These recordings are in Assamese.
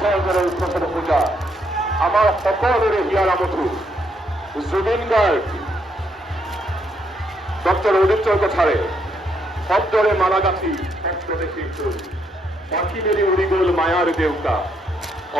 বছৰৰ উৎসৱ পূজা আমাৰ সকলোৰে হিয়াৰ আমঠু জুবিন গাৰ্গ ডক্টৰ উদিতৰ কথাৰে শব্দৰে মালা গাঁঠি একপ্ৰদেশী ফুল পাখি মেলি উৰি গ'ল মায়াৰ দেউকা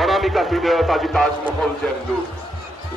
অনামিকা হৃদয়ত আজি তাজমহল যেন লোক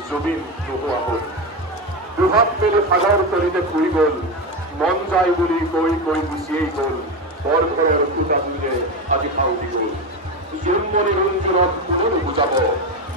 জুবিন নোহোৱা হ'ল দুহাত মেলি সাগৰ তলিতে ঘূৰি গ'ল মন যায় বুলি কৈ কৈ গুচিয়েই গ'ল বৰঘৰৰ খুটাটোৱে আজি সাউদি গ'ল জোনমণি ৰুণজোৰত কোনো নুবুজাব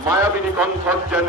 মায়াবিনী কণ্ঠত যেন